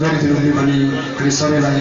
गरिदिनु हुने भनी हामी सबैलाई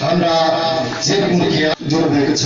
हाम्रा जेठ मुखिया जोड भएको छ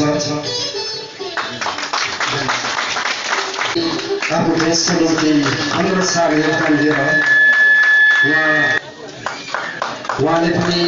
आफ्नो देशको निम्ति 15 साल योगदान दिएर उहाँले पनि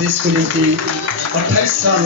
देशको निम्ति 28 साल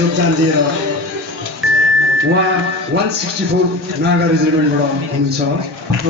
योगदान दिएर उहाँ 164 नागा रेजिमेन्टबाट हुनुहुन्छ र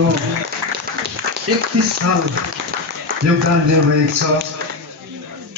31 साल योगदान दिनुभएको छ।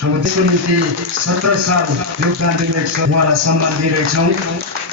हाम्रो देशको निम्ति 17 साल योगदान दिनुभएको छ। उहाँलाई सम्मान दिइरहेछौँ।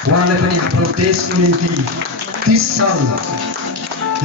उहाँले पनि हाम्रो देशको निम्ति 30 साल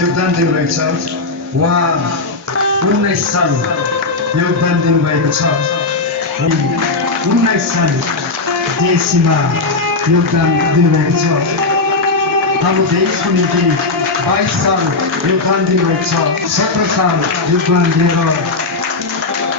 योगदान दिनुभएको छ। उहाँ 19 साल योगदान दिनुभएको छ। 19 साल देशमा योगदान दिनुभएको छ। हाम्रो देशको निम्ति 22 साल योगदान दिनुभएको छ। 17 साल योगदान दिएर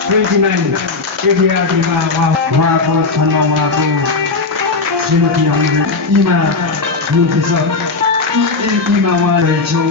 29 एडिआरडीमा उहाँको स्थानमा उहाँको श्रीमती इमा हुनुहुन्थ्यो। इमा उहाँ रहेछौँ।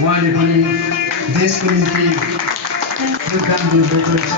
उहाँले पनि देशको निम्ति योगदान दिनुभएको छ।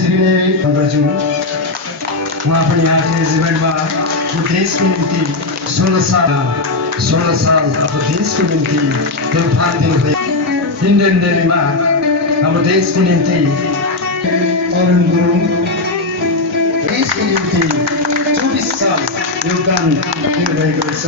श्रीले दाजु उहाँ पनि आफ्नो रेजिमेन्टमा देशको निम्ति 16 साल आफ्नो देशको निम्ति योगदान दिनुभयो। इन्डियन नेभीमा हाम्रो देशको निम्ति अरुण गुरुङ देशको निम्ति 24 साल योगदान दिनुभएको रहेछ।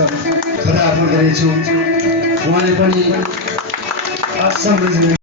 खदा बोल्दैछु। उहाँले पनि आसाम रेजिमेन्ट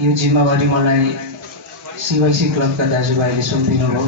यो जिम्मेवारी मलाई सीवाईसी क्लबका दाजुभाइले सुम्पिनु भयो।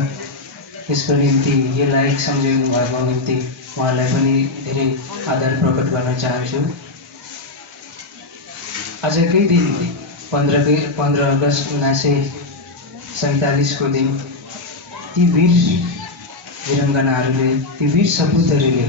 यसको निम्ति यो लायक सम्झिनु भएको निम्ति उहाँलाई पनि धेरै आदर प्रकट गर्न चाहन्छु। आजकै दिन 15 अगस्त 1947 को दिन ती वीर वीरङ्गनाहरूले ती वीर सपुतहरूले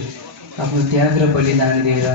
आफ्नो त्याग र बलिदान दिएर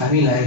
हामीलाई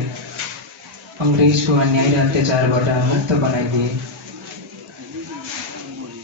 अंग्रेजको अन्याय र अत्याचारबाट मुक्त बनाइदिए।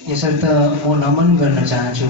यसर्थ म नमन गर्न चाहन्छु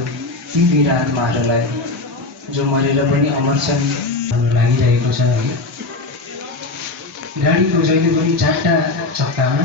ती वीर आत्माहरूलाई जो मरेर पनि अमर छन्। लागिरहेको छ है। गाडीको जहिले पनि 4टा चक्कामा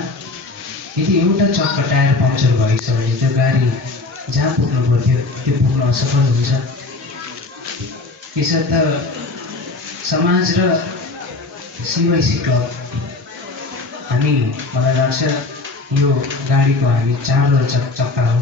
यदि एउटा चक्का टायर पङ्क्चर भएछ भने त्यो गाडी जहाँ पुग्नु पर्थ्यो त्यो पुग्न असफल हुन्छ। यसर्थ समाज र सीवाईसी क्लब हामी मलाई लाग्छ यो गाडीको हामी 4 चक्का हो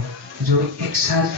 जो एकसाथ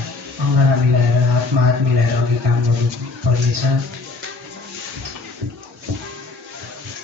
अङ्गारा मिलाएर हातमा हात मिलाएर अघि काम गर्नु पर्नेछ।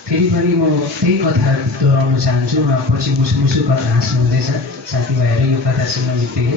फेरि पनि म त्यही कथा दोहोऱ्याउन चाहन्छु। पछि मुसुमुसु गरेर हाँस्नु हुँदैछ साथीभाइहरू यो कथा सुन्न बित्तिकै।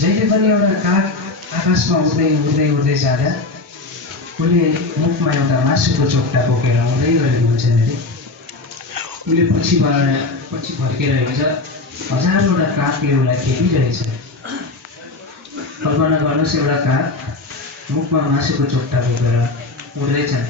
जहिले पनि एउटा काग आकाशमा उड्दै जाँदा उसले मुखमा एउटा मासुको चोक्टा बोकेर आउँदै गरेको उसले पछि फर्केर हेर्छ, हजारवटा कागले उसलाई खेपिरहेछ। कल्पना गर्नुहोस्, एउटा काग मुखमा मासुको चोट्टा बोकेर उड्दैछन्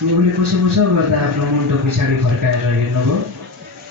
अनि उसले कसो गर्दा आफ्नो मुन्टो पछाडि फर्काएर हेर्नुभयो,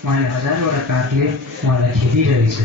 उहाँले हजारवटा कागले उहाँलाई खेपिरहेछ।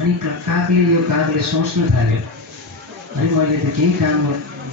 अनि कागले सोच्न थाल्यो, अनि मैले त केही काम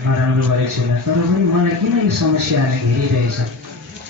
नराम्रो गरेको छुइनँ, तर पनि मलाई किन यो समस्याले घेरिरहेछ,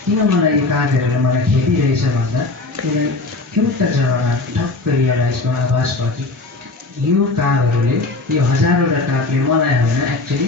किन मलाई यो कागहरूले मलाई खेपिरहेछ भन्दा उसलाई एउटा जग्गामा ठक्क रियलाइजको आभास भयो कि यो कागहरूले, यो हजारवटा कागले मलाई होइन, एक्चुअली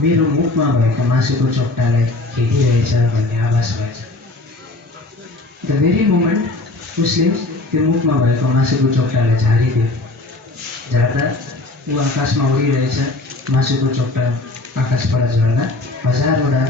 मेरो मुखमा भएको मासुको चोट्टालाई खेपिरहेछ भन्ने आभास भएछ। द भेरी मोमेन्ट उसले त्यो मुखमा भएको मासुको चोट्टालाई झारिदियो। झार्दा ऊ आकाशमा उडिरहेछ, मासुको चोट्टा आकाशबाट झर्दा हजारवटा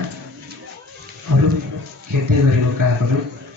अरू खेप्दै गरेको कागहरू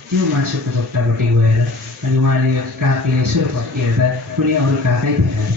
त्यो मासुको चोट्टापट्टि गएर, अनि उहाँले कागले यसो हेर्दा कुनै अरू कागै थिएन।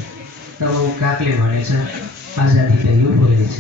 तब ऊ कागले भनेछ, आजादी त यो पो रहेछ।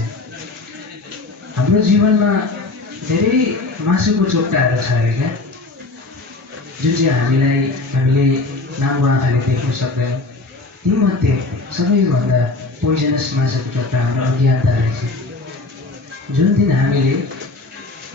हाम्रो जीवनमा धेरै मासुको चोट्टाहरू छ अरे क्या, जुन चाहिँ हामीले नाङ्गो आँखाले देख्न सक्दैनौँ। तीमध्ये सबैभन्दा पोइजनस मासुको चोट्टा हाम्रो अज्ञानता रहेछ। जुन दिन हामीले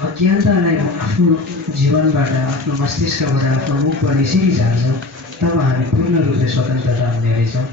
अज्ञानतालाई आफ्नो जीवनबाट, आफ्नो मस्तिष्कबाट, आफ्नो मुखबाट यसरी झार्छौँ, तब हामी पूर्ण रूपले स्वतन्त्रता हुने रहेछौँ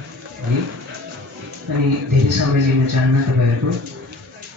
है। अनि धेरै समय लिन चाहन्न तपाईँहरूको।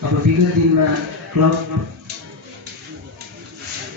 अब विगत दिनमा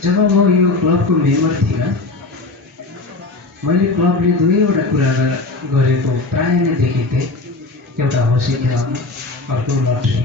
जब म यो क्लबको मेम्बर थिइनँ, मैले क्लबले दुईवटा कुरा गरेको प्राय नै देखेको थिएँ। एउटा हौसी क्लब, अर्को लटरी।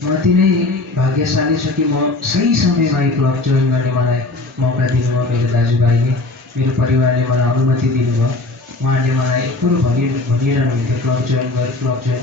म अति नै भाग्यशाली छु कि म सही समयमा यो क्लब जोइन गर्ने मलाई मौका दिनुभयो। मेरो दाजुभाइले, मेरो परिवारले मलाई अनुमति दिनुभयो। उहाँले मलाई कुरो भनिरहनुहुन्थ्यो, क्लब जोइन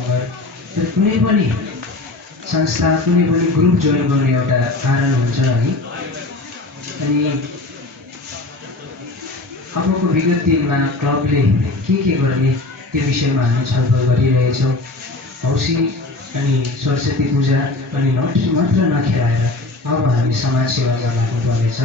गर। तर कुनै पनि संस्था, कुनै पनि ग्रुप जोइन गर्ने एउटा कारण हुन्छ है। अनि अबको विगत दिनमा क्लबले के गर्ने त्यो विषयमा हामी छलफल गरिरहेछौँ। औँसी अनि सरस्वती पूजा अनि लटरी मात्र नखेलाएर अब हामी समाज सेवामा लाग्नुपर्नेछ।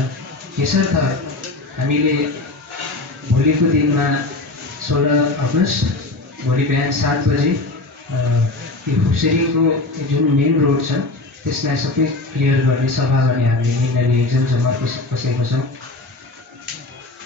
यसर्थ हामीले भोलिको दिनमा 16 अगस्त भोलि बिहान 7 बजे यो फुसेरीको जुन मेन रोड छ त्यसलाई सबै क्लियर गर्ने, सफा गर्ने हामीले निर्णय लिएको छौँ, जम्मा बसेको छौँ।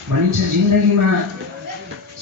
भनिन्छ जिन्दगीमा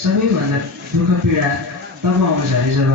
सबैभन्दा दुःख पीडा तब आउँछ अरे जब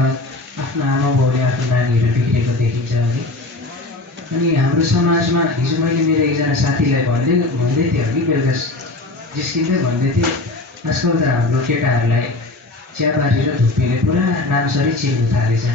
आफ्नो आमा बाउले आफ्नो नानीहरू बिग्रेको देखिन्छ है। अनि हाम्रो समाजमा हिजो मैले मेरो एकजना साथीलाई भन्दै थिएँ कि बेलुका जिस्किँदै भन्दै थिएँ, आजकल त हाम्रो केटाहरूलाई चियाबारी र धुप्पीले पुरा नामसरी चिन्नु थालेछ।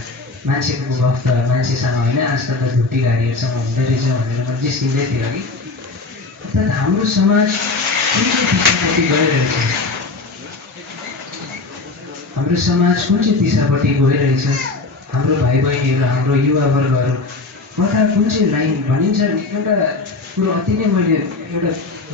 मान्छेको वक्त मान्छेसँग होइन, आजकल त धुप्पी गाडीहरूसँग हुँदो रहेछ भनेर म जिस्किँदै थिएँ कि। अर्थात् हाम्रो समाज कुन चाहिँ दिशापट्टि गइरहेछ, हाम्रो समाज कुन चाहिँ दिशापट्टि गइरहेछ, हाम्रो भाइ बहिनीहरू, हाम्रो युवावर्गहरू कता कुन चाहिँ लाइन भनिन्छ। एउटा कुरो अति नै मैले एउटा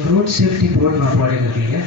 रोड सेफ्टी बोर्डमा पढेको थिएँ क्या।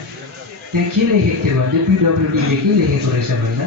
त्यहाँ के लेखेको थियो भने PWDले के लेखेको रहेछ भन्दा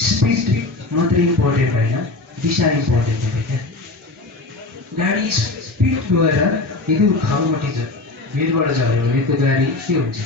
स्पिड मात्रै इम्पोर्टेन्ट होइन, दिशा इम्पोर्टेन्ट थियो क्या। गाडी स्पिड गएर यदि खाउमटी भिडबाट झऱ्यो भने त्यो गाडी के हुन्छ।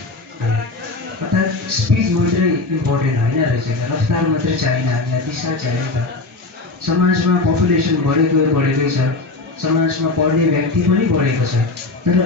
अर्थात् स्पिड मात्रै इम्पोर्टेन्ट होइन रहेछ, रफ्तार मात्रै चाहिएन, हामीलाई दिशा चाहियो त। समाजमा पपुलेसन बढेकै छ, समाजमा पढ्ने व्यक्ति पनि बढेको छ, तर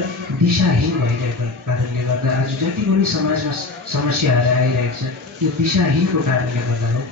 दिशाहीन भइरहेको कारणले गर्दा आज जति पनि समाजमा समस्याहरू आइरहेको छ यो दिशाहीनको कारणले गर्दा हो।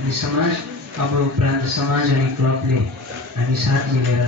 अनि समाज अब उपरान्त समाज अनि क्लबले हामी साथ मिलेर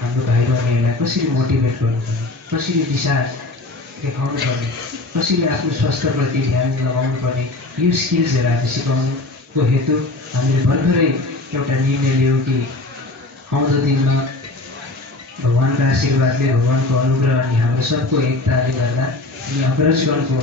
हाम्रो भाइ बहिनीहरूलाई कसरी मोटिभेट गर्नुपर्ने, कसरी दिशा देखाउनु पर्ने, कसरी आफ्नो स्वास्थ्यप्रति ध्यान लगाउनु पर्ने, यो स्किल्सहरू हामी सिकाउनुको हेतु हामीले भर्खरै एउटा निर्णय लियौँ कि आउँदो दिनमा भगवान्का आशीर्वादले, भगवान्को अनुग्रह अनि हाम्रो सबको एकताले गर्दा अनि अग्रजगणको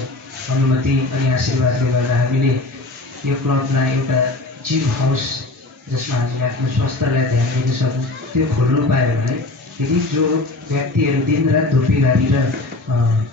अनुमति अनि आशीर्वादले गर्दा हामीले यो क्लबलाई एउटा जिम हाउस जसमा हामीले आफ्नो स्वास्थ्यलाई ध्यान दिन सकौँ त्यो खोल्नु पायो भने, यदि जो व्यक्तिहरू दिनरात धुप्पी गाडी र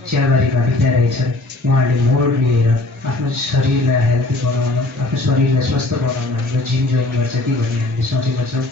चियाबारीमा बिताइरहेछन् उहाँहरूले मोड लिएर आफ्नो शरीरलाई हेल्दी बनाउन, आफ्नो शरीरलाई स्वस्थ बनाउन हाम्रो जिम जोइन गर्छ कि भन्ने हामीले सोचेका छौँ।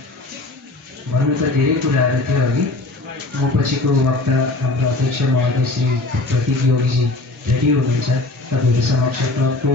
भन्नु त धेरै कुराहरू थियो अघि, म पछिको वक्ता हाम्रो अध्यक्ष महोदय श्री प्रतीक योगीजी रेडी हुनुहुन्छ तपाईँहरू समक्ष क्लबको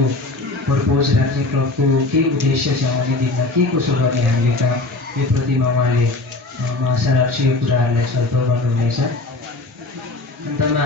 पर्पोज राख्ने क्लबको के उद्देश्य छ आउने दिनमा के कसो गर्ने हामीले काम यो प्रतिमा उहाँले म आशा राख्छु यो कुराहरूलाई छलफल गर्नुहुनेछ। अन्तमा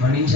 भनिन्छ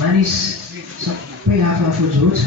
मानिस सबै आफू जो छ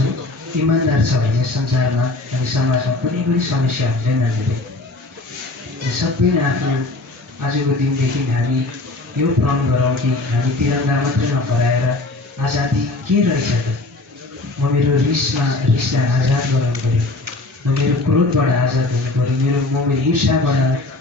इमान्दार छ भने संसारमा अनि समाजमा कुनै पनि समस्या हुँदैन हामीले सबै नै आफ्नो आजको दिनदेखि हामी यो प्रण गरौँ कि हामी तिरङ्गा मात्र नफहराएर आजादी के रहेछ त म मेरो रिसलाई आजाद गराउनु पऱ्यो म मेरो क्रोधबाट आजाद हुनु पऱ्यो मेरो ईर्ष्याबाट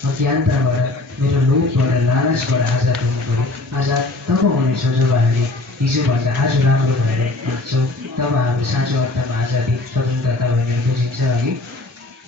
अज्ञानताबाट मेरो लोभबाट लालचबाट आजाद हुनु पऱ्यो। आजाद तब हुनेछौँ जब हामी हिजोभन्दा आज राम्रो भएर हिँड्छौँ तब हाम्रो साँचो अर्थमा आजादी स्वतन्त्रता भनेर बुझिन्छ है।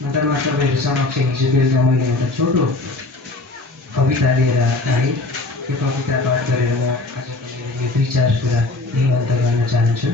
अन्तमा तपाईँहरू समक्ष हिजो बेलुका मैले एउटा छोटो कविता लिएर आएँ यो कविता पाठ गरेर म आजको मेरो यो 2-4 कुरा यही अन्त गर्न चाहन्छु।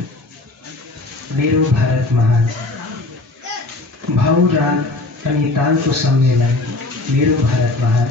मेरो भारत महान भाव राग अनि तालको सम्मेलन मेरो भारत महान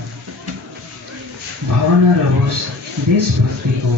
भावना रहोस् देशभक्तिको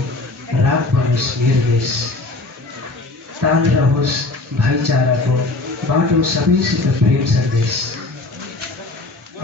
राग बनोस् मेरो देश ताल रहोस् भाइचाराको बाटो सबैसित प्रेम सन्देश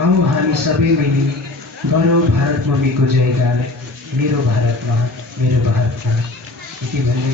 आऊ हामी सबै मिली गरौँ भारत मम्मीको जयगान मेरो भारत महान मेरो भारत महान यति भन्ने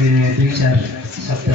मेरो 2-4 शब्द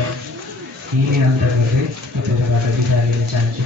यही नै अन्त गर्दै तपाईँहरूबाट बिदा लिन चाहन्छु।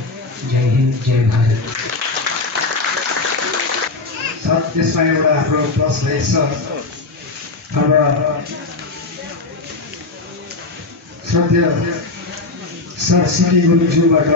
जय हिन्द जय भारत। त्यसमा एउटा हाम्रो प्लस रहेछ हाम्रा श्रद्धेय सर सिटी गुरुज्यूबाट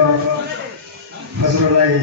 हजुरलाई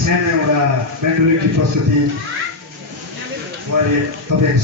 सानो एउटा मेन्टलिटी प्रस्तुति उहाँले तपाईँ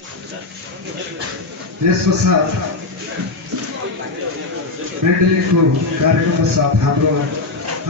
यस पश्चात मेन्टलिटीको कार्यक्रम पश्चात हाम्रो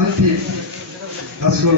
अन्तिम आजको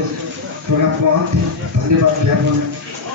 प्रोग्रामको अन्तिम धन्यवाद ज्ञापन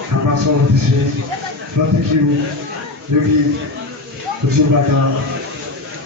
हाम्रा सभापति श्री प्रतीक योगी गुरुज्यूबाट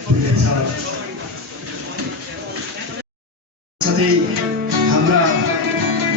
दिनेछ। साथै हाम्रा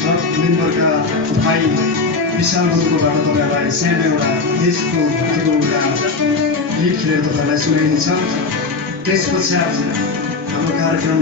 क्लब मेम्बरका भाइ विशाल बजुकोबाट तपाईँहरूलाई सानो एउटा देशको भक्तिको एउटा गीत खेलेर तपाईँहरूलाई सुनाइनेछ। त्यस पश्चात हाम्रो कार्यक्रम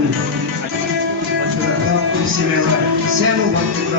क्लबको विषयमा एउटा सानो वक्तव्य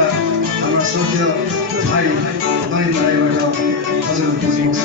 हाम्रा श्रद्धेय भाइ नरेन्द्र राईबाट हजुरहरूको समक्ष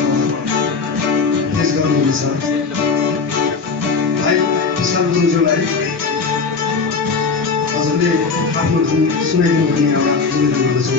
पेश गर्नुहुनेछ। भाइ विशाल बजुलाई हजुरले आफ्नो धुन सुनाइदिनु भन्ने एउटा निवेदन गर्दछु।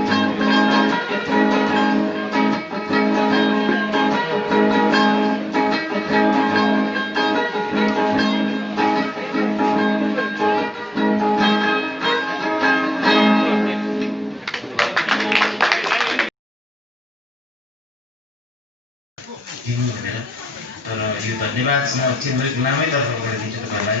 धन्यवाद चिन्हको नामै तर्फबाट दिन्छु तपाईँलाई।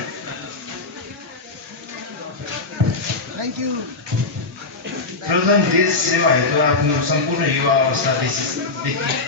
खेलधन देश सेवा हेतु आफ्नो सम्पूर्ण युवा अवस्थादेखि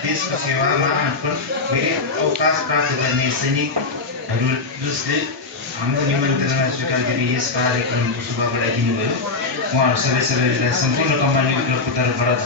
देशको सेवामा आफ्नो धेरै अवकाश प्राप्त गर्ने सैनिकहरू जसले हाम्रो निमन्त्रणा स्वीकार गरी यस कार्यक्रमको शुभबाट दिनुभयो, उहाँहरू सबैलाई सम्पूर्ण कम्पनी क्लबको तर्फबाट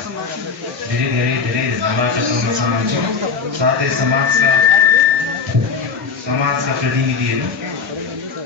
धेरै धेरै धेरै धन्यवाद दिन चाहन्छु। साथै समाजका प्रतिनिधिहरू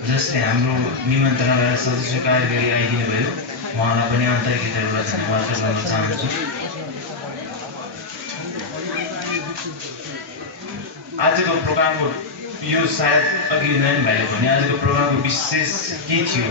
जसले हाम्रो निमन्त्रणालाई सधैँ स्वीकार गरी आइदिनु भयो, उहाँलाई पनि आन्तरिक हृदयबाट धन्यवाद गर्न चाहन्छु। आजको प्रोग्रामको यो सायद अघि नयन भाइले भने आजको प्रोग्रामको विशेष के थियो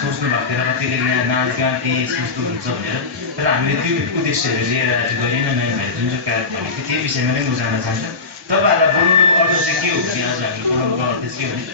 सोच्नु भएको थियो, कतिले यहाँ नाचगान के यस्तो हुन्छ भनेर, तर हामीले त्यो उद्देश्यहरू लिएर आज गरेन। नयन भाइले जुन चाहिँ कार्य भनेको थियो त्यो विषयमा नै म जान्न चाहन्छु। तपाईँहरूलाई बोलाउनुको अर्थ चाहिँ के हो भने आज हामी बोलाउनुको अर्थ चाहिँ के हो भने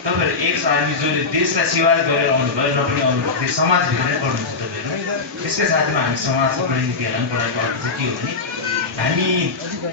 तपाईँहरू एक आदमी जसले देशलाई सेवा गरेर आउनुभयो र पनि आउनुभएको थियो, समाजभित्र नै पढ्नुहुन्छ तपाईँहरू। त्यसकै साथमा हामी समाजको प्रतिनिधिहरूलाई पनि पढाएको अर्थ चाहिँ के हो भने हामी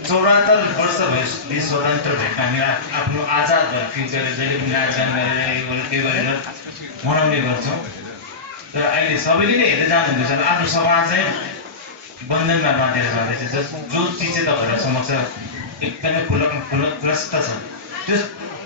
74 वर्ष भयो देश स्वतन्त्र भएको, हामी आफ्नो आजाद भएर फिल गरेर जहिले पनि नाचगान गरेर त्यो गरेर मनाउने गर्छौँ। तर अहिले सबैले नै हेर्दै जानुहुँदैछ, आफ्नो समाज चाहिँ बन्धनमा बाँधेर जाँदैछ। जो चिज चाहिँ तपाईँहरूलाई समक्ष एकदमै खुलस्त छ, त्यो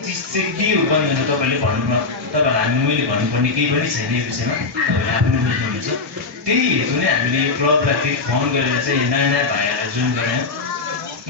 चिज चाहिँ के हो बन्धन हो तपाईँले भन्नुमा, तपाईँहरूलाई मैले भन्नुपर्ने केही पनि छैन यो विषयमा, तपाईँहरूले आफ्नो बुझ्नुहुन्छ। त्यही हेतु नै हामीले यो क्लबलाई फेरि फोन गरेर चाहिँ नयाँ नयाँ भाइहरूलाई जुन गरायौँ।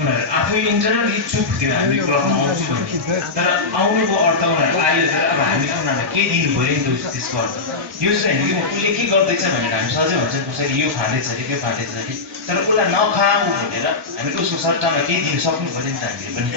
उनीहरू आफै इन्टरनल इच्छुक थियो हामी क्लबमा आउँछु भन्ने, तर आउनुको अर्थ उनीहरू आयो तर अब हामीले उनीहरूलाई के दिनु पऱ्यो नि त त्यसको अर्थ। यो चाहिँ होइन कि म उसले के गर्दैछ भनेर हामी सधैँ भन्छौँ कसैले यो खाँदैछ अरे त्यो खाँदैछ अरे, तर उसलाई नखाऊ भनेर हामीले उसको सट्टामा केही दिनु सक्नु पऱ्यो नि त हामीले पनि।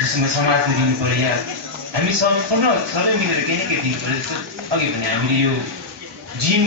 जसमा समाजले दिनु पऱ्यो या हामी सबै मिलेर केही न केही दिनु पऱ्यो। जस्तो अघि भने हामीले यो जिम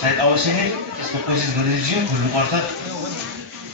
सायद अवश्य नै त्यसको कोसिस गर्दै जिम खोल्नुपर्छ,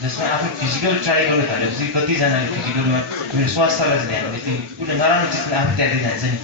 जसमा आफ्नो फिजिकल ट्राई गर्नु थालेपछि कतिजनाले फिजिकलमा मेरो स्वास्थ्यलाई चाहिँ ध्यान दिन्छ, उसले नराम्रो चिजले आफू त्याग्दै जान्छ नि,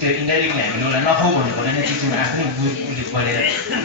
त्यो इन्डाइरेक्टली हामीले उसलाई नखाऊ भन्नु पर्दैन, चिजमा आफ्नै उसले पढेर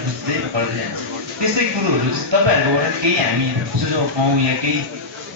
बुझ्दै पढ्दै जान्छ। त्यस्तै कुरोहरू चाहिँ तपाईँहरूकोबाट केही हामी सुझाउ पाऊँ या केही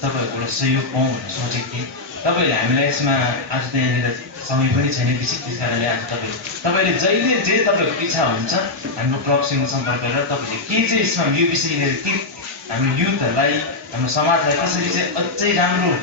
तपाईँहरूकोबाट सहयोग पाऊँ भनेर सोचेको थिएँ। तपाईँले हामीलाई यसमा आज त यहाँनिर समय पनि छैन विशेष, त्यस कारणले आज तपाईँले जहिले जे तपाईँहरूको इच्छा हुन्छ हाम्रो क्लबसँग सम्पर्क गरेर तपाईँले के चाहिँ यसमा यो विषय लिएर के हाम्रो युथहरूलाई हाम्रो समाजलाई कसरी चाहिँ अझै राम्रो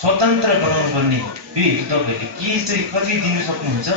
स्वतन्त्र बनाउनु पर्ने यो हेतु तपाईँहरूले के चाहिँ कति दिनु सक्नुहुन्छ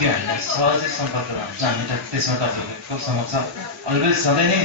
त्यो हामीलाई सहजै सम्पर्क हुन्छ। हामी त त्यसमा तपाईँहरूको समक्ष अलवेज सधैँ नै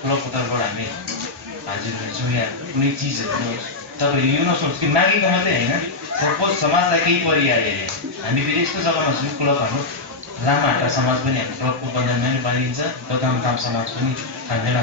क्लबको तर्फबाट हामी हाजिर हुन्छौँ। या कुनै चिजहरू तपाईँले यो नसोच कि मागेको मात्रै होइन, सपोज समाजलाई केही परिहाल्यो अरे हामी फेरि यस्तो जग्गामा छौँ, क्लब हाम्रो लामाहाटा समाज पनि हाम्रो क्लबको बन्धनमा नै बाँधिन्छ, बदामताम समाज पनि खान्डेला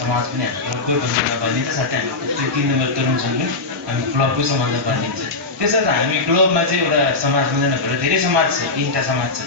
समाज पनि हाम्रो क्लबकै बन्धनमा बाँधिन्छ, साथै हामी 3 नम्बर तरुणसँग पनि हामी क्लबकै समाजमा बाँधिन्छ। त्यसर्थ हामी क्लबमा चाहिँ एउटा समाज मात्रै नभएर धेरै समाज छ, 3टा समाज छ।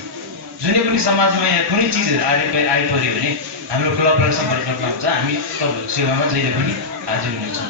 जुनै पनि समाजमा या कुनै चिजहरू आइपऱ्यो भने हाम्रो क्लबलाई सम्पर्क गर्नु हुन्छ, हामी तपाईँहरूको सेवामा जहिले पनि हाजिर हुनेछौँ।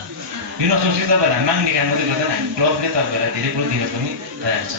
यो नसोच्नु तपाईँहरूलाई माग्ने काम मात्रै गर्दैन, हामी क्लबले तपाईँहरूलाई धेरै कुरो दिन पनि तयार छ।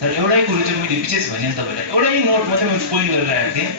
तर एउटै कुरो चाहिँ मैले विशेष भने तपाईँलाई एउटै नोट मात्रै मैले पोइन्ट गरेर राखेको थिएँ,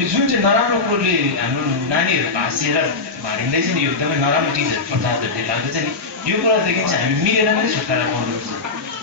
यो जुन चाहिँ नराम्रो कुरोले हाम्रो नानीहरू भाँसिएर भाँडिँदैछ नि, यो एकदमै नराम्रो चिजहरू पदार्थहरूले लाग्दैछ नि, यो कुरादेखि चाहिँ हामी मिलेर पनि छुटकारा पाउनुपर्छ।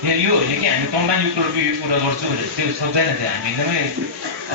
यहाँ यो होइन कि हामी कम्बाइन यो कुरा गर्छु भनेर त्यो सक्दैन, थियो हामी एकदमै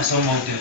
असम्भव त्यो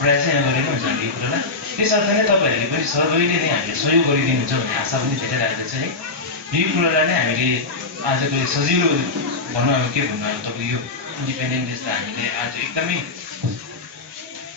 प्रयासै नगरेको हुन्छ हामी यो कुरालाई। त्यसर्थ नै तपाईँहरूले पनि सबैले नै हामीले सहयोग गरिदिनुहुन्छ भन्ने आशा पनि धेरै राख्दछ है। यो कुरालाई नै हामीले आजको सजिलो भनौँ, अब के भन्नु, अब तपाईँको यो इन्डिपेन्डेन्ट डेजलाई हामीले आज एकदमै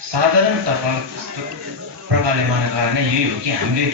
साधारण प्रकारले मनाएको कारण यही हो कि हामीले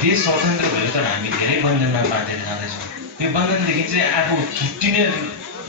देश स्वतन्त्र भयो तर हामी धेरै बन्धनमा बाँधेर जाँदैछौँ। यो बन्धनदेखि चाहिँ आफू छुट्टिने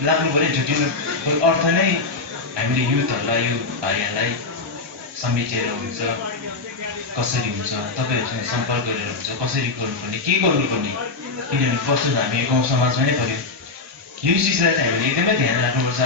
लाग्नु पऱ्यो, छुट्टिनुको अर्थ नै हामीले युथहरूलाई यो भाइहरूलाई समेटेर हुन्छ, कसरी हुन्छ तपाईँहरूसँग सम्पर्क गरेर हुन्छ, कसरी गर्नुपर्ने के गर्नुपर्ने, किनभने कस्तो हामी गाउँ समाजमा नै पऱ्यो। यो चिजलाई चाहिँ हामीले एकदमै ध्यान राख्नुपर्छ।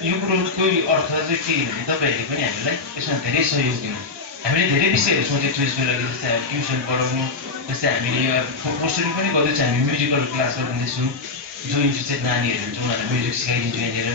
यो कुरोको अर्थ चाहिँ के भने तपाईँहरूले पनि हामीलाई यसमा धेरै सहयोग दिनु। हामीले धेरै विषयहरू सोचेको छु यसको लागि, जस्तै ट्युसन पढाउनु, जस्तै हामीले यो पोस्टरिङ पनि गर्दैछौँ, हामी म्युजिकल क्लास गर्दैछौँ, जो इन्ट्रेस्टेड नानीहरू हुन्छ उनीहरूलाई म्युजिक सिकाइदिन्छु यहाँनिर।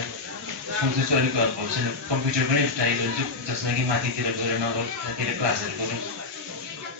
सोच्दैछु अलिक भविष्यमा कम्प्युटर पनि ट्राई गर्छु, जसमा कि माथितिर गएर नगर क्लासहरू गरौँ।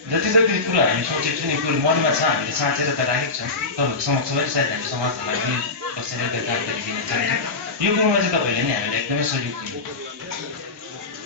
जति जति कुरा हामी सोचेको छु नि कुरो मनमा छ, हामीले साँचेर त राखेको छौँ, तपाईँहरूको समक्ष पनि सायद हामी समाजहरूलाई पनि कसैलाई त्यो जानकारी दिन चाहन्छु। यो कुरोमा चाहिँ तपाईँले नै हामीलाई एकदमै सहयोग दिनु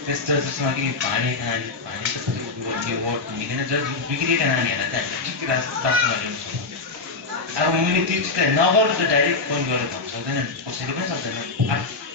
त्यस्तो जसमा कि भाँडे त यो वर्ड मिलेन बिग्रिएका नानीहरूलाई चाहिँ हामीले ठिक रास्तामा ल्याउनु सक्छौँ। अब मैले त्यो चिजलाई नगर त डाइरेक्ट फोन गरेर भन्नु सक्दैन कसैले पनि सक्दैन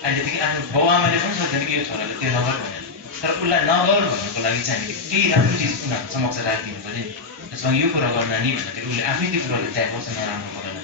अहिलेदेखि आफ्नो बाउ आमाले पनि सक्दैन कि यो छोराले त्यो नगर भनेर तर उसलाई नगर भन्नुको लागि चाहिँ हामीले केही राम्रो चिज उनीहरूको समक्ष राखिदिनु पऱ्यो नि जसमा यो कुरा गर्न नि भन्दाखेरि उसले आफै त्यो कुराले ट्याग गर्छ नराम्रो कुरालाई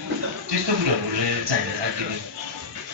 त्यस्तो कुराहरूले चाहिँ हामीले आजको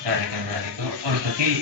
कार्यक्रम राखेको अरू त केही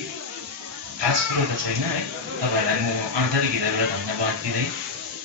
खास कुरो त छैन है। तपाईँहरूलाई म आन्तरिक हृदयबाट धन्यवाद दिँदै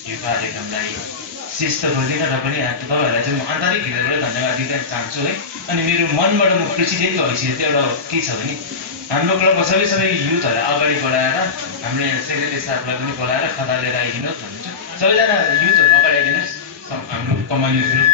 यो कार्यक्रमलाई शेष त गर्दिनँ र पनि तपाईँहरूलाई चाहिँ म आन्तरिक हृदयबाट धन्यवाद दिन चाहन्छु है। अनि मेरो मनबाट म प्रेसिडेन्टको हैसियत चाहिँ एउटा के छ भने हाम्रो क्लबको सबै युथहरूलाई अगाडि बढाएर हामीले सेक्रेटरी स्टाफलाई पनि बोलाएर खाता लिएर आइदिनुहोस् भन्छु। सबैजना युथहरू अगाडि आइदिनुहोस् हाम्रो कमान्ड ग्रुप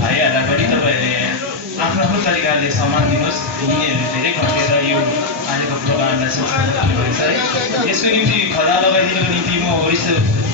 भाइहरूलाई पनि तपाईँहरूले आफ्नो आफ्नो तरिकाले सम्मान दिनुहोस्। यिनीहरूले धेरै खटेर यो अहिलेको प्रोग्रामलाई सफल गर्नुभएछ है। यसको निम्ति खदा लगाइदिनुको निम्ति म वरिष्ठ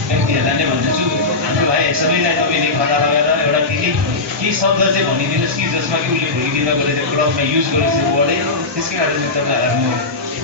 व्यक्तिहरूलाई नै भन्दछु हाम्रो भाइ सबैलाई तपाईँले खदा लगाएर एउटा केही शब्द चाहिँ भनिदिनुहोस् कि जसमा कि उसले भोलि दिनमा गएर त्यो क्लबमा युज गरेको थियो वर्डै त्यसकै कारण चाहिँ तपाईँहरूलाई म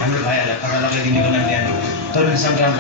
हाम्रो भाइहरूलाई खदा लगाइदिनुको लागि हाम्रो तरुण सङ्ग्राम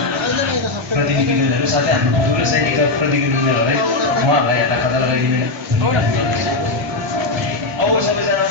प्रतिनिधिहरू साथै हाम्रो ठुलो सैनिकका प्रतिनिधिहरू है उहाँ भाइहरूलाई खदा लगाइदिनु अब सबैजना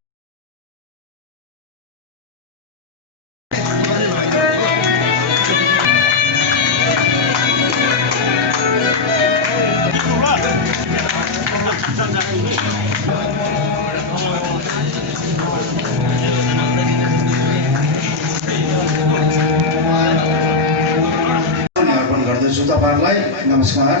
तपाईँहरूलाई नमस्कार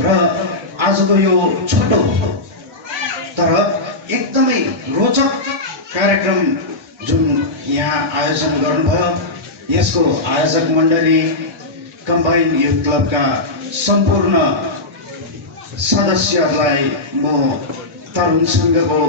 र आजको यो छोटो तर एकदमै रोचक कार्यक्रम जुन यहाँ आयोजन गर्नुभयो यसको आयोजक मण्डली कम्बाइन्ड युथ क्लबका सम्पूर्ण सदस्यहरूलाई म तरुण सङ्घको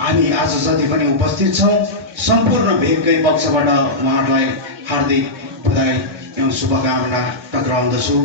हामी आज जति पनि उपस्थित छौँ सम्पूर्ण भेगकै पक्षबाट उहाँहरूलाई हार्दिक बधाई एवं शुभकामना टक्राउँदछु।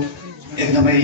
एकदमै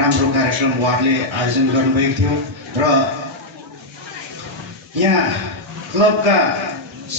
राम्रो कार्यक्रम उहाँहरूले आयोजन गर्नुभएको थियो र यहाँ क्लबका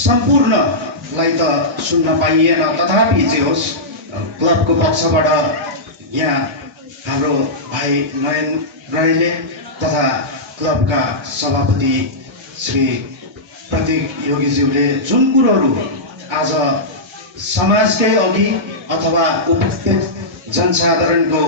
सम्पूर्णलाई त सुन्न पाइएन तथापि जे होस् क्लबको पक्षबाट यहाँ हाम्रो भाइ नयन राईले तथा क्लबका सभापति श्री प्रतीक योगीज्यूले जुन कुरोहरू आज समाजकै अघि अथवा उपस्थित जनसाधारणको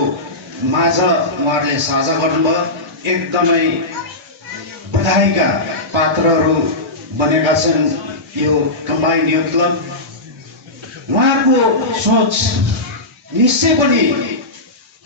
माझ उहाँहरूले साझा गर्नुभयो एकदमै बधाईका पात्रहरू बनेका छन् यो कम्बाइन्ड युथ क्लब। उहाँहरूको सोच निश्चय पनि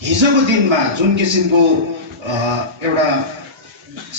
हिजोको दिनमा जुन किसिमको एउटा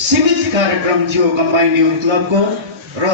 सीमित कार्यक्रम थियो कम्बाइन्ड युथ क्लबको र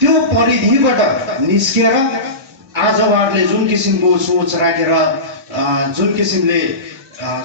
त्यो परिधिबाट निस्केर आज उहाँहरूले जुन किसिमको सोच राखेर जुन किसिमले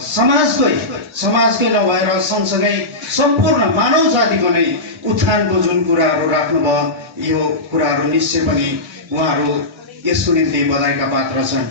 समाजकै नभएर सँगसँगै सम्पूर्ण मानव जातिको नै उत्थानको जुन कुराहरू राख्नुभयो यो कुराहरू निश्चय पनि उहाँहरू यसको निम्ति बधाईका पात्र छन्।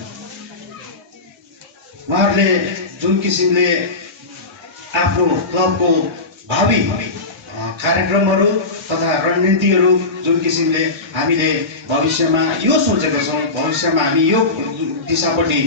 उहाँहरूले जुन किसिमले आफ्नो क्लबको भावी कार्यक्रमहरू तथा रणनीतिहरू जुन किसिमले हामीले भविष्यमा यो सोचेका छौँ भविष्यमा हामी यो दिशापट्टि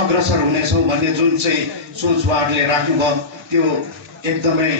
अग्रसर हुनेछौँ भन्ने जुन चाहिँ सोच उहाँहरूले राख्नुभयो त्यो एकदमै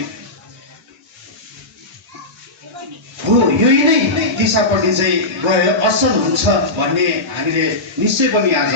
हो यही नै दिशापट्टि चाहिँ गए असल हुन्छ भन्ने हामीले निश्चय पनि आज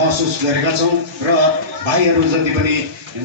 महसुस गरेका छौँ र भाइहरू जति पनि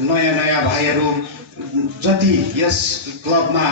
नयाँ भाइहरू जति यस क्लबमा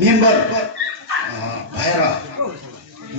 मेम्बर भएर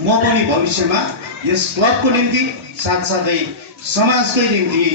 म पनि भविष्यमा यस क्लबको निम्ति साथसाथै समाजकै निम्ति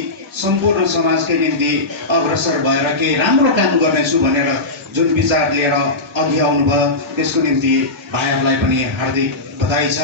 सम्पूर्ण समाजकै निम्ति अग्रसर भएर केही राम्रो काम गर्नेछु भनेर जुन विचार लिएर अघि आउनुभयो त्यसको निम्ति भाइहरूलाई पनि हार्दिक बधाई छ।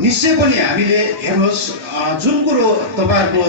निश्चय पनि हामीले हेर्नुहोस् जुन कुरो तपाईँहरूको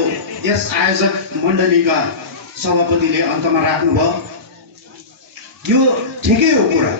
यस आयोजक मण्डलीका सभापतिले अन्तमा राख्नुभयो यो ठिकै हो कुरा।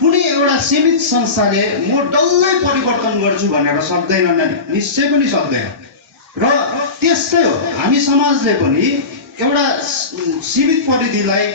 कुनै एउटा सीमित संस्थाले म डल्लै परिवर्तन गर्छु भनेर सक्दैन नि, निश्चय पनि सक्दैन। र त्यस्तै हो हामी समाजले पनि एउटा सीमित परिधिलाई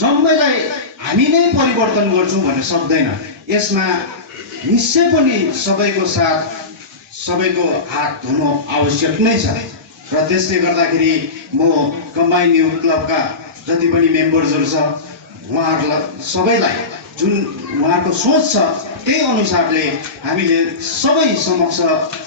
जम्मैलाई हामी नै परिवर्तन गर्छौँ भन्ने सक्दैन। यसमा निश्चय पनि सबैको साथ सबैको हात हुनु आवश्यक नै छ। र त्यसले गर्दाखेरि म कम्बाइन युथ क्लबका जति पनि मेम्बर्सहरू छ उहाँहरूलाई सबैलाई जुन उहाँको सोच छ त्यही अनुसारले हामीले सबै समक्ष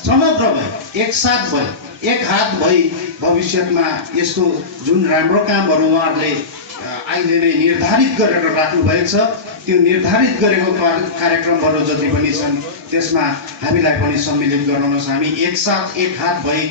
समग्र भई एकसाथ भई एक हात भई भविष्यमा यस्तो जुन राम्रो कामहरू उहाँहरूले अहिले नै निर्धारित गरेर राख्नुभएको छ त्यो निर्धारित गरेको कार्यक्रमहरू जति पनि छन् त्यसमा हामीलाई पनि सम्मिलित गराउनुहोस्। हामी एकसाथ एक हात भई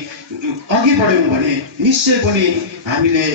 अघि बढ्यौँ भने निश्चय पनि हामीले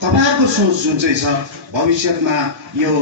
तपाईँहरूको सोच जुन चाहिँ छ भविष्यमा यो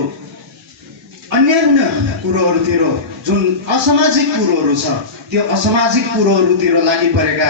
अन्यान्य कुरोहरूतिर जुन असामाजिक कुरोहरू छ त्यो असामाजिक कुरोहरूतिर लागि परेका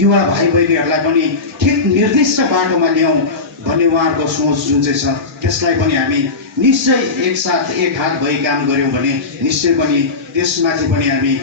युवा भाइ बहिनीहरूलाई पनि ठिक निर्दिष्ट बाटोमा ल्याउँ भन्ने उहाँहरूको सोच जुन चाहिँ छ त्यसलाई पनि हामी निश्चय एकसाथ एक हात भई काम गऱ्यौँ भने निश्चय पनि त्यसमाथि पनि हामी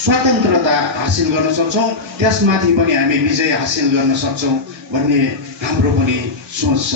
स्वतन्त्रता हासिल गर्न सक्छौँ, त्यसमाथि पनि हामी विजय हासिल गर्न सक्छौँ भन्ने हाम्रो पनि सोच छ।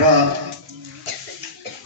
र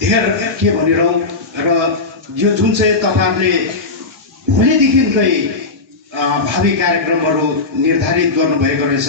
धेर के भनिरहँ र यो जुन चाहिँ तपाईँहरूले भोलिदेखिकै भावी कार्यक्रमहरू निर्धारित गर्नुभएको रहेछ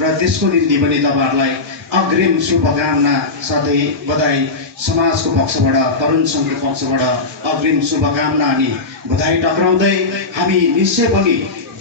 र त्यसको निम्ति पनि तपाईँहरूलाई अग्रिम शुभकामना साथै बधाई समाजको पक्षबाट तरुण सङ्घको पक्षबाट अग्रिम शुभकामना अनि बधाई टक्राउँदै हामी निश्चय पनि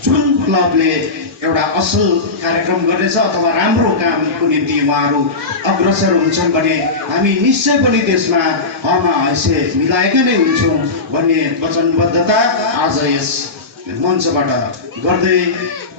जुन क्लबले एउटा असल कार्यक्रम गर्नेछ अथवा राम्रो कामको निम्ति उहाँहरू अग्रसर हुन्छन् भने हामी निश्चय पनि त्यसमा हैसे मिलाएका नै हुन्छौँ भन्ने वचनबद्धता आज यस मञ्चबाट गर्दै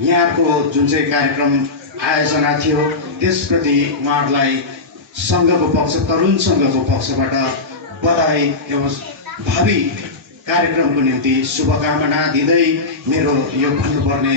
यहाँको जुन चाहिँ कार्यक्रम आयोजना थियो त्यसप्रति उहाँहरूलाई सङ्घको पक्ष तरुण सङ्घको पक्षबाट बधाई एवं भावी कार्यक्रमको निम्ति शुभकामना दिँदै मेरो यो भन्नुपर्ने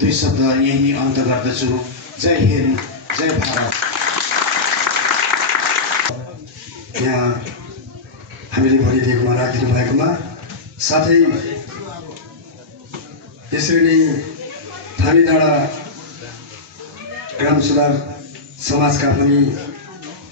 दुई शब्द यही अन्त गर्दछु। जय हिन्द, जय भारत। यहाँ हामीले भनिदिएकोमा राखिदिनु भएकोमा साथै यसरी नै थामी डाँडा ग्राम सुधार समाजका पनि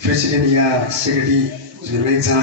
प्रेसिडेन्ट या सेक्रेटरी जुन एकजना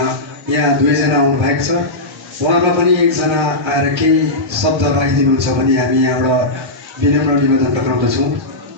यहाँ दुवैजना आउनुभएको छ उहाँमा पनि एकजना आएर केही शब्द राखिदिनुहुन्छ भने हामी यहाँबाट विनम्र निवेदन टक्राउँदछौँ।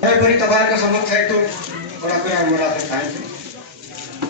मैले पनि तपाईँहरूको समक्ष एउटा कुरा म राख्न चाहन्छु।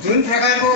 जुन प्रकारको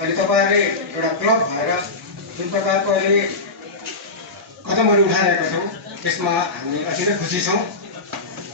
अहिले तपाईँहरूले एउटा क्लब भएर जुन प्रकारको अहिले कदमहरू उठाइरहेका छौँ त्यसमा हामी अति नै खुसी छौँ।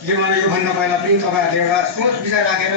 यो मलाई योभन्दा पहिला पनि तपाईँहरूले एउटा सोच विचार राखेर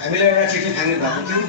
हामीलाई एउटा चिठी थाल्नु भएको थियो।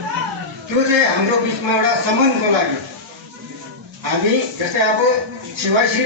त्यो चाहिँ हाम्रो बिचमा एउटा सम्बन्धको लागि हामी जस्तै अब सिवाइसी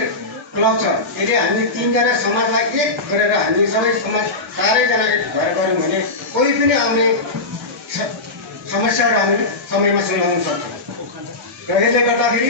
क्लब छ यदि हामी तीनजना समाजलाई एक गरेर हामी सबै समाज चारैजना एक भएर गऱ्यौँ भने कोही पनि आउने समस्याहरू हामी समयमा सुनाउन सक्छौँ। र यसले गर्दाखेरि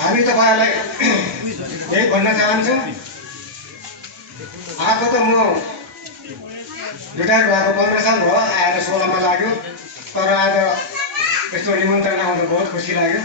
हामी तपाईँहरूलाई यही भन्न चाहन्छौँ। आएको त म रिटायर भएको 15 साल भयो, आएर 16मा लाग्यो, तर आज यस्तो निमन्त्रणा आउँदा बहुत खुसी लाग्यो।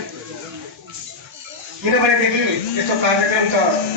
किनभनेदेखि यस्तो कार्यक्रम त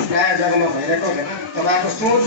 प्रायः जग्गामा भइरहेको हुँदैन। तपाईँहरूको सोच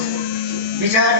विचार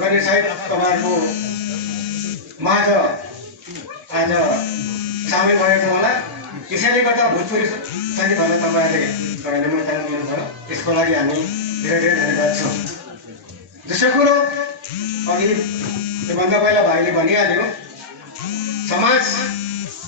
गर्ने सायद तपाईँहरूको माझ आज सामेल भएको होला। त्यसैले गर्दा भोजपुरी साथीभाइलाई तपाईँहरूले निमन्त्रणा दिनुभयो, त्यसको लागि हामी धेरै धेरै धन्यवाद छौँ। दोस्रो कुरो अघि योभन्दा पहिला भाइले भनिहाल्यो, समाजबाट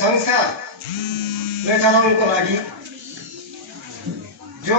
संस्थाले चलाउनुको लागि जो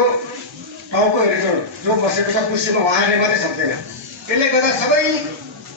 टाउकोहरू जो बसेको छ कुर्सीमा उहाँहरूले मात्रै सक्दैन। त्यसले गर्दा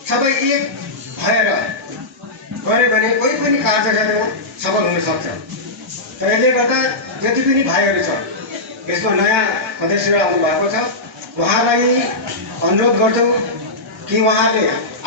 सबै एक भएर गऱ्यो भने कोही पनि कार्य गर्नु सफल हुन सक्छ। र यसले गर्दा जति पनि भाइहरू छ यसमा नयाँ सदस्य आउनु भएको छ। उहाँलाई अनुरोध गर्छौँ कि उहाँले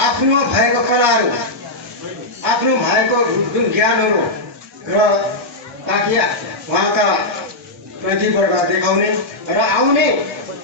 आफ्नो भएको कलाहरू, आफ्नो भएको जुन ज्ञानहरू र ताकि उहाँका प्रतिवर्ग देखाउने र आउने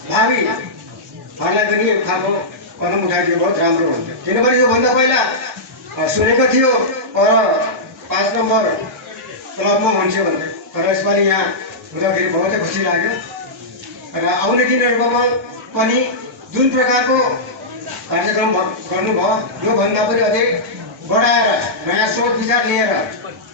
भावीहरूलाई पनि खालको कदम उठाइदियो बहुत राम्रो हुन्छ। किनभने योभन्दा पहिला सुनेको थियो पर 5 नम्बर क्लबमा हुन्थ्यो भन्दै, तर यसपालि यहाँ हुँदाखेरि बहुतै खुसी लाग्यो। र आउने दिनहरूमा पनि जुन प्रकारको कार्यक्रम गर्नुभयो योभन्दा पनि अझै बढाएर नयाँ सोच विचार लिएर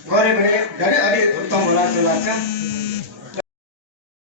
गऱ्यो भने धेरै अलि उत्तम होला जस्तो लाग्छ।